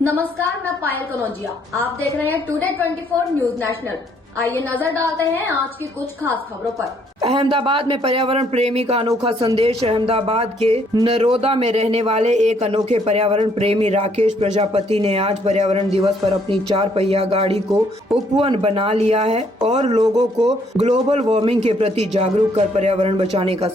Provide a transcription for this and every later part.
नमस्कार, मैं पायल कनौजिया। आप देख रहे हैं टुडे 24 न्यूज नेशनल। आइए नजर डालते हैं आज की कुछ खास खबरों पर। अहमदाबाद में पर्यावरण प्रेमी का अनोखा संदेश। अहमदाबाद के नरोदा में रहने वाले एक अनोखे पर्यावरण प्रेमी राकेश प्रजापति ने आज पर्यावरण दिवस पर अपनी 4 पहिया गाड़ी को उपवन बना लिया है और लोगों को ग्लोबल वार्मिंग के प्रति जागरूक कर पर्यावरण बचाने का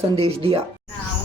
संदेश दिया।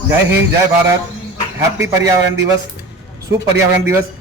जय हिंद, जय भारत, हैप्पी पर्यावरण दिवस, શુભ पर्यावरण दिवस।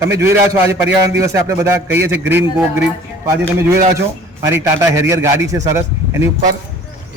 તમે જોઈ રહ્યા છો આજે पर्यावरण દિવસે આપણે બધા કહીએ છીએ ગ્રીન ગો ગ્રીન। તો આજે તમે જોઈ રહ્યા છો મારી ટાટા હેરિયર ગાડી છે સરસ, એની ઉપર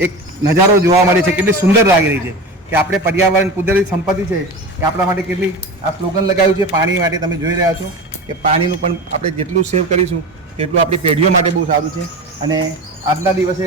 એક નજારો જોવા મળે છે, કેટલી સુંદર લાગી રહી છે કે આપણે पर्यावरण કુદરતી સંપત્તિ છે કે આપણા માટે કેટલી આ સ્લોગન લગાવ્યું છે પાણી માટે। તમે જોઈ રહ્યા છો કે પાણીનું પણ આપણે જેટલું સેવ કરીશું તેટલું આપણી પેઢીઓ માટે બહુ સારું છે। અને આજના દિવસે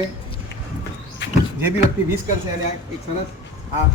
જે બી વ્યક્તિ વિશ કરશે એને એક સરસ આ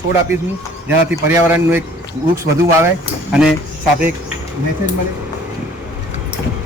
છોડ આપીશું જેનાથી पर्यावरणનું એક વૃક્ષ વધુ વાવે અને સાથે એક મેસેજ મળે।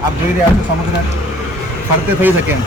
આપ જોઈ રહ્યા છો સમગ્ર ફરતે થઈ શકે એમ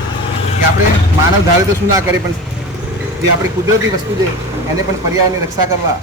કે આપણે માનવ ધારે તો શું ના કરીએ પણ જે આપણી કુદરતી વસ્તુ છે એને પણ પર્યાવરણની રક્ષા કરવા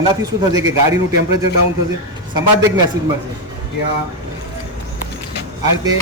એનાથી શું થશે કે ગાડીનું ટેમ્પરેચર ડાઉન થશે, સમાજને એક મેસેજ મળશે કે આ રીતે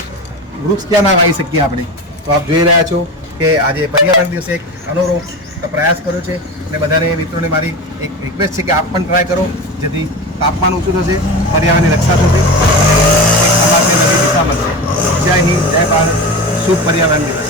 વૃક્ષ ક્યાં ના વાવી શકીએ આપણે। તો આપ જોઈ રહ્યા છો કે આજે पर्यावरण દિવસે એક અનોખો પ્રયાસ કર્યો છે અને બધાને મિત્રોને મારી એક રિક્વેસ્ટ છે કે આપ પણ ટ્રાય કરો જેથી તાપમાન ઓછું થશે, पर्यावरणની રક્ષા થશે, સમાજને નવી દિશા મળશે। જય હિન્દ, જય ભારત, શુભ पर्यावरण દિવસ।